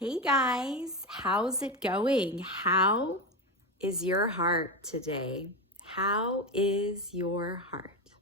Hey guys, how's it going? How is your heart today? How is your heart?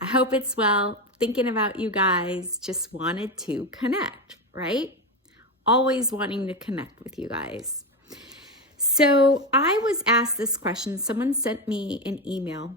I hope it's well. Thinking about you guys, just wanted to connect, right? Always wanting to connect with you guys. So I was asked this question. Someone sent me an email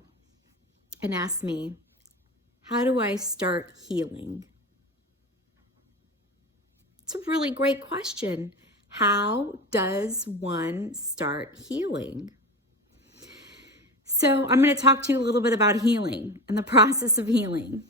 and asked me, how do I start healing? It's a really great question. How does one start healing? So I'm going to talk to you a little bit about healing and the process of healing.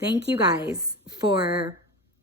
Thank you guys for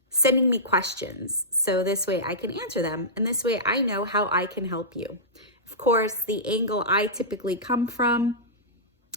sending me questions. So this way I can answer them. And this way I know how I can help you. Of course, the angle I typically come from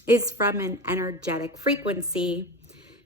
is from an energetic frequency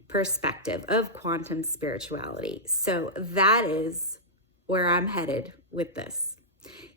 perspective of quantum spirituality. So that is where I'm headed with this.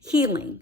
Healing.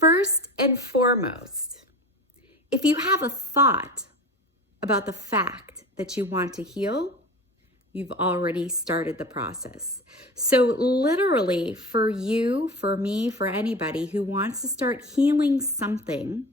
First and foremost, if you have a thought about the fact that you want to heal, you've already started the process. So literally for you, for me, for anybody who wants to start healing something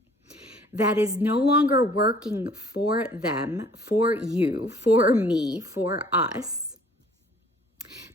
that is no longer working for them, for you, for me, for us,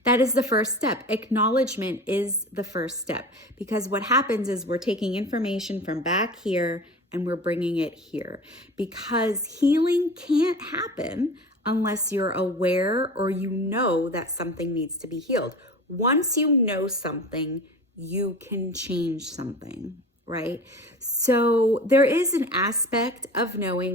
that is the first step. Acknowledgement is the first step, because what happens is we're taking information from back here and we're bringing it here, because healing can't happen unless you're aware or you know that something needs to be healed. Once you know something, you can change something. Right? So there is an aspect of knowing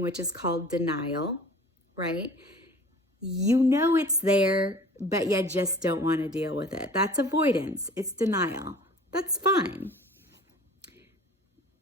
which is called denial, right? You know it's there, but you just don't want to deal with it. That's avoidance. It's denial. That's fine.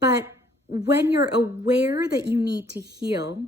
But when you're aware that you need to heal,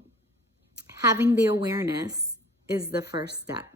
having the awareness is the first step.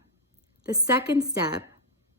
The second step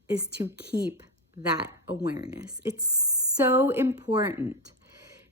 is to keep that awareness. It's so important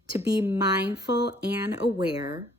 to be mindful and aware,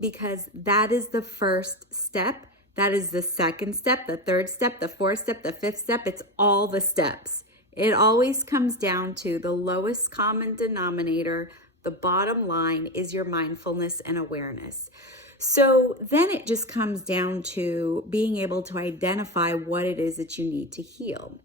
because that is the first step. That is the second step, the third step, the fourth step, the fifth step. It's all the steps. It always comes down to the lowest common denominator. The bottom line is your mindfulness and awareness. So then it just comes down to being able to identify what it is that you need to heal.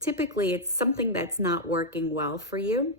Typically, it's something that's not working well for you.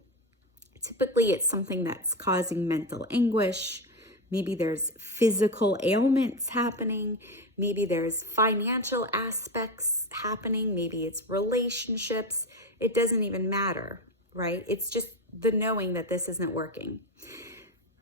Typically, it's something that's causing mental anguish. Maybe there's physical ailments happening. Maybe there's financial aspects happening. Maybe it's relationships. It doesn't even matter, right? It's just the knowing that this isn't working.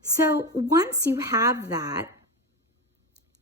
So once you have that,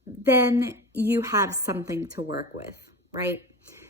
then you have something to work with, right?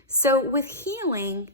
So with healing,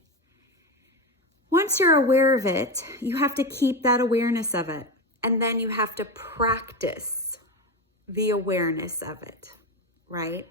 once you're aware of it, you have to keep that awareness of it. And then you have to practice the awareness of it, right?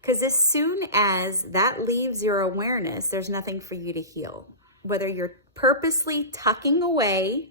Because as soon as that leaves your awareness, there's nothing for you to heal. Whether you're purposely tucking away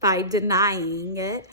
by denying it,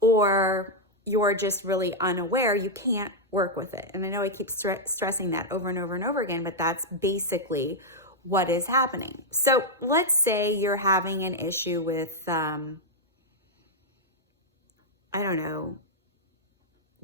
or you're just really unaware, you can't work with it. And I know I keep stressing that over and over and over again, but that's basically what is happening. So let's say you're having an issue with,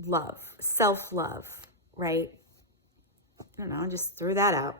love, self-love, right? I don't know, just threw that out.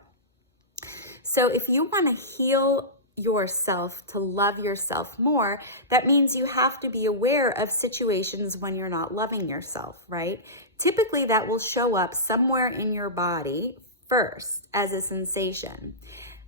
So if you want to heal yourself, to love yourself more, that means you have to be aware of situations when you're not loving yourself, right? Typically that will show up somewhere in your body first as a sensation.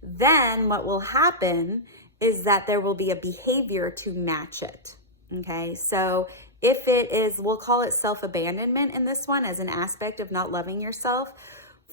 Then what will happen is that there will be a behavior to match it, okay? So if it is, we'll call it self-abandonment in this one as an aspect of not loving yourself.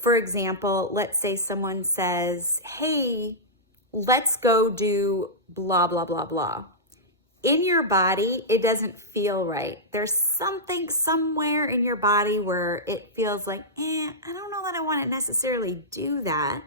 For example, let's say someone says, hey, let's go do blah, blah, blah, blah. In your body, it doesn't feel right. There's something somewhere in your body where it feels like, I don't know that I want to necessarily do that.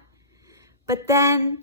But then,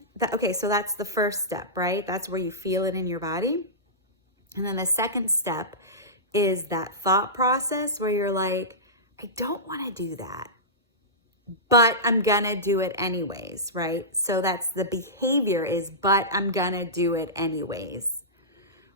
so that's the first step, right? That's where you feel it in your body. And then the second step is that thought process where you're like, I don't want to do that. but I'm gonna do it anyways, right? So that's the behavior is, but I'm gonna do it anyways,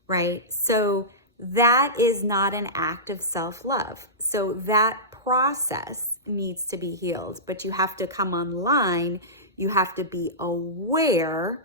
right? So that is not an act of self-love. So that process needs to be healed, but you have to come online. You have to be aware,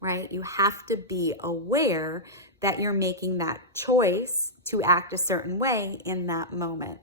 right? You have to be aware that you're making that choice to act a certain way in that moment,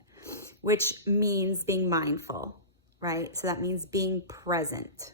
which means being mindful, right? So that means being present,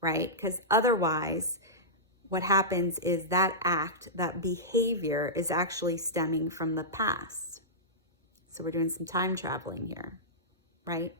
right? Because otherwise, what happens is that act, that behavior is actually stemming from the past. So we're doing some time traveling here, right?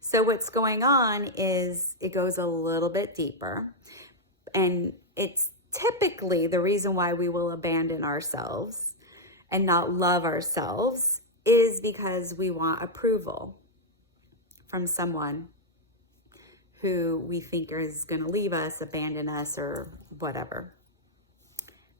So what's going on is it goes a little bit deeper, and it's typically the reason why we will abandon ourselves and not love ourselves is because we want approval from someone who we think is going to leave us, abandon us, or whatever.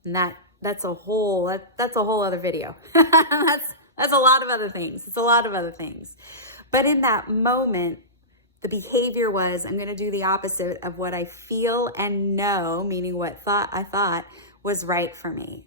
And that's a whole other video. that's a lot of other things. It's a lot of other things. But in that moment, the behavior was, I'm going to do the opposite of what I feel and know, meaning what I thought was right for me,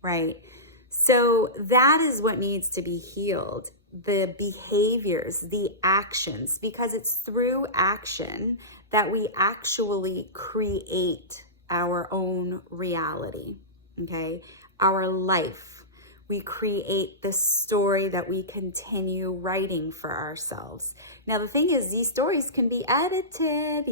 right? So that is what needs to be healed. The behaviors, the actions, because it's through action that we actually create our own reality, okay? Our life. We create the story that we continue writing for ourselves. Now, the thing is, these stories can be edited.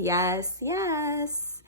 Yes, yes,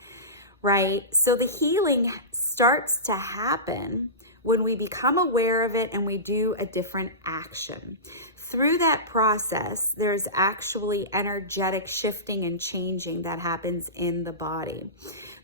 right? So the healing starts to happen when we become aware of it and we do a different action. Through that process, there's actually energetic shifting and changing that happens in the body.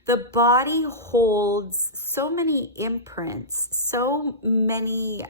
The body holds so many imprints, so many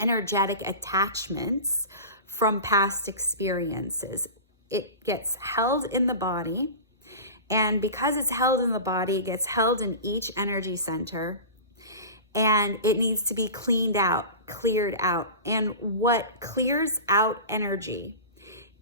energetic attachments from past experiences. It gets held in the body, and because it's held in the body, it gets held in each energy center, and it needs to be cleaned out, cleared out. And what clears out energy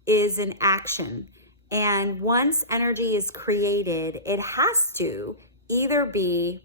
is an action. And once energy is created, it has to either be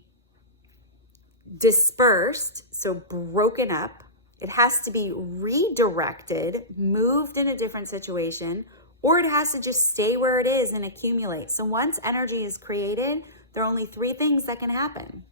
dispersed, so broken up, it has to be redirected, moved in a different situation, or it has to just stay where it is and accumulate. So once energy is created, there are only three things that can happen.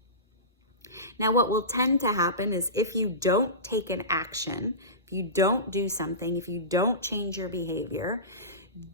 Now, what will tend to happen is if you don't take an action, if you don't do something, if you don't change your behavior,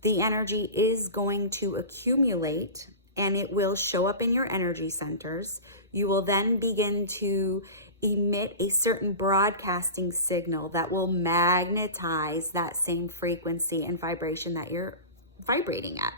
the energy is going to accumulate and it will show up in your energy centers. You will then begin to emit a certain broadcasting signal that will magnetize that same frequency and vibration that you're vibrating at.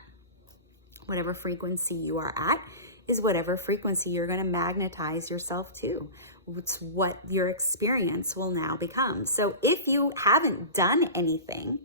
Whatever frequency you are at is whatever frequency you're going to magnetize yourself to. It's what your experience will now become. So if you haven't done anything,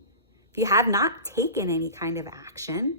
if you have not taken any kind of action,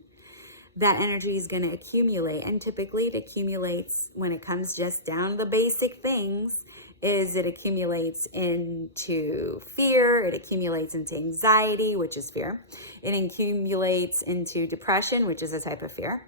that energy is going to accumulate. And typically it accumulates when it comes just down to the basic things, is it accumulates into fear, it accumulates into anxiety, which is fear. It accumulates into depression, which is a type of fear.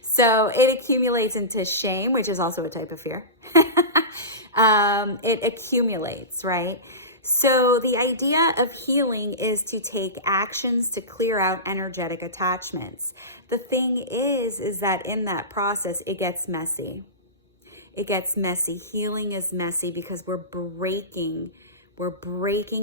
So it accumulates into shame, which is also a type of fear. It accumulates, right? So the idea of healing is to take actions to clear out energetic attachments. The thing is that in that process, it gets messy. It gets messy. Healing is messy because we're breaking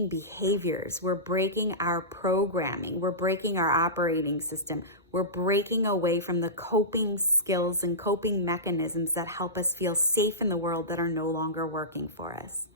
behaviors. We're breaking our programming. We're breaking our operating system. We're breaking away from the coping skills and coping mechanisms that help us feel safe in the world that are no longer working for us.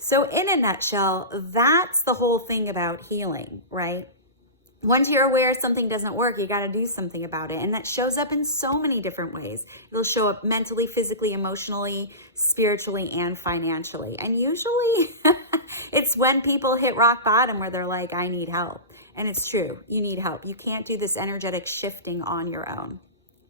So in a nutshell, that's the whole thing about healing, right? Once you're aware something doesn't work, you got to do something about it. And that shows up in so many different ways. It'll show up mentally, physically, emotionally, spiritually, and financially. And usually it's when people hit rock bottom where they're like, I need help. And it's true. You need help. You can't do this energetic shifting on your own.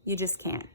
You just can't.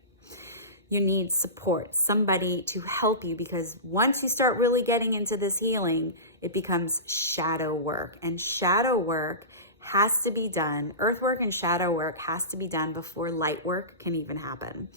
You need support, somebody to help you, because once you start really getting into this healing, it becomes shadow work. And shadow work has to be done. Earth work and shadow work has to be done before light work can even happen.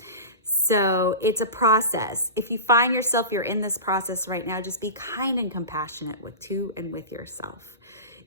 So it's a process. If you find yourself, you're in this process right now, just be kind and compassionate with yourself.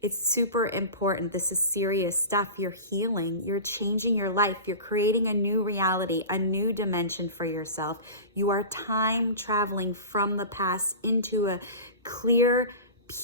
It's super important. This is serious stuff. You're healing. You're changing your life. You're creating a new reality, a new dimension for yourself. You are time traveling from the past into a clear,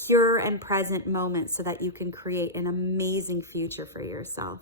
pure, and present moment so that you can create an amazing future for yourself.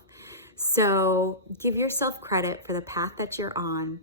So give yourself credit for the path that you're on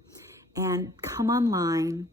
and come online.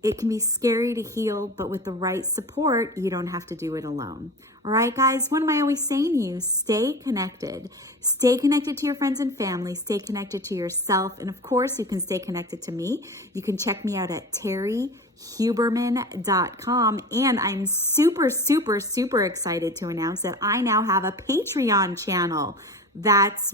It can be scary to heal, but with the right support, you don't have to do it alone. All right, guys, what am I always saying to you? Stay connected. Stay connected to your friends and family. Stay connected to yourself. And of course, you can stay connected to me. You can check me out at TerrieHuberman.com. And I'm super, super, super excited to announce that I now have a Patreon channel. That's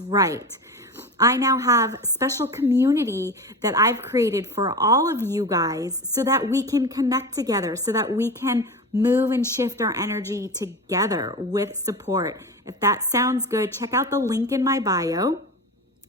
right. I now have a special community that I've created for all of you guys so that we can connect together, so that we can move and shift our energy together with support. If that sounds good, check out the link in my bio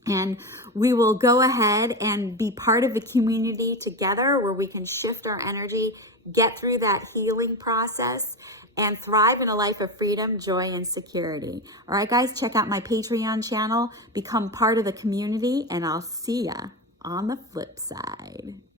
and we will go ahead and be part of a community together where we can shift our energy, get through that healing process, and thrive in a life of freedom, joy, and security. All right, guys, check out my Patreon channel, become part of the community, and I'll see ya on the flip side.